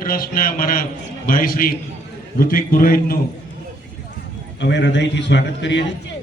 ટ્રસ્ટના મારા ભાઈ શ્રી ઋત્વિક પુરોહિતનું અમે હૃદયથી સ્વાગત કરીએ છીએ.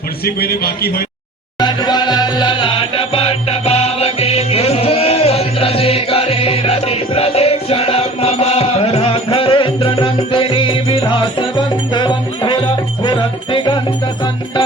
પડસી કોઈને બાકી હોય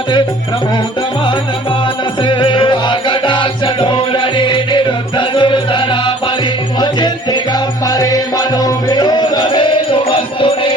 प्रमोदमान मानसे वागडाक्ष ढोलने निरुद्ध दुर्धरा बलि वचिन्तिकम्बरे मनो विनोद हेतु वस्तुने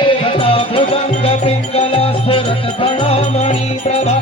भुजंग पिंगला स्फुरत प्रणामणि प्रभा